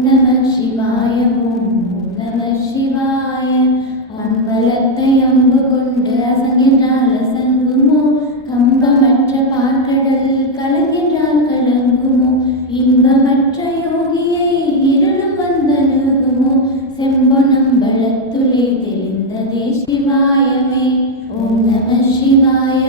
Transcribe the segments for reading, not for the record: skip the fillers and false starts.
நம சிவாய ஓம் நம சிவாய. அம்பலத்தை அம்பு கொண்டு அசங்கின்றால் அசங்குமோ, கம்பமற்ற பார்க்கடல் கலங்கின்றால் கலங்குமோ, இன்பமற்ற யோகியை இருளும் வந்தணுகுமோ, செம்பொனம்பலத்துளே தெரிந்ததே சிவாயமே. ஓம் நம சிவாய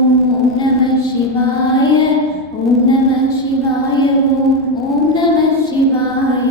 ஓம் ஓம் நம சிவாய ஓம் நம சிவாய ஓம் ஓம் நம சிவாய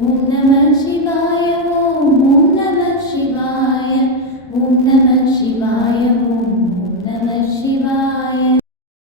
ஓம் நம சிவாய ஓம்